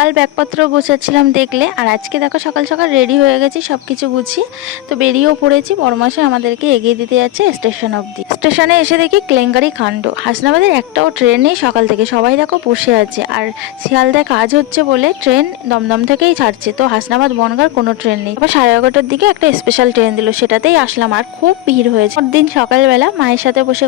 কাল ব্যাগপত্র গোছাচ্ছিলাম দেখলে, আর আজকে দেখো সকাল সকাল রেডি হয়ে গেছি সব কিছু গুছিয়ে। তো বেরিয়েও পড়েছি, বড়মাসে আমাদেরকে এগিয়ে দিতে যাচ্ছে স্টেশন অবধি। স্টেশনে এসে দেখি কেলেঙ্কারি কাণ্ড, হাসনাবাদের একটাও ট্রেন নেই সকাল থেকে, সবাই দেখো বসে আছে। আর শিয়ালদায় কাজ হচ্ছে বলে ট্রেন দমদম থেকেই ছাড়ছে, তো হাসনাবাদ বনগাঁর কোনো ট্রেন নেই। আবার 11:30টার দিকে একটা স্পেশাল ট্রেন দিল, সেটাতেই আসলাম। আর খুব ভিড় হয়েছে। দিন সকালবেলা মায়ের সাথে বসে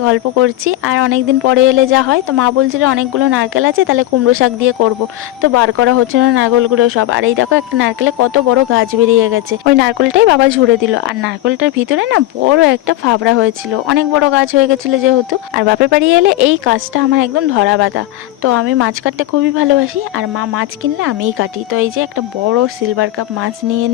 গল্প করছি, আর অনেকদিন পরে এলে যা হয়, তো মা বলছিল অনেকগুলো নারকেল আছে, তাহলে কুমড়ো শাক দিয়ে করবো। তো বার করা হচ্ছে না নারকেলগুলো সব। আর এই দেখো একটা নারকেলে কত বড় গাছ বেরিয়ে গেছে, ওই নারকেলটাই বাবা ঝুড়ে দিল। আর নারকেলটার ভিতরে না বড় একটা ফাবড়া হয়েছিল, অনেক বড় গাছ হয়ে গেছিল যেহেতু। আর বাপের বাড়ি এলে এই কাজটা আমার একদম ধরা বাঁধা। তো আমি মাছ কাটতে খুবই ভালোবাসি, আর মা মাছ কিনলে আমিই কাটি। তো এই যে একটা বড় সিলভার কাপ মাছ নিয়ে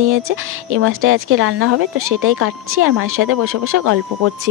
নিয়েছে, এই মাছটাই আজকে রান্না হবে, তো সেটাই কাটছি আর মায়ের সাথে বসে বসে গল্প করছি।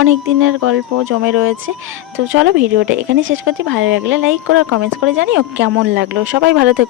অনেক দিনের গল্প জমে রয়েছে। তো চলো ভিডিওটা এখানে শেষ করছি। ভালো লাগলে লাইক করো, কমেন্টস করে জানিও কেমন লাগলো। সবাই ভালো থেকো।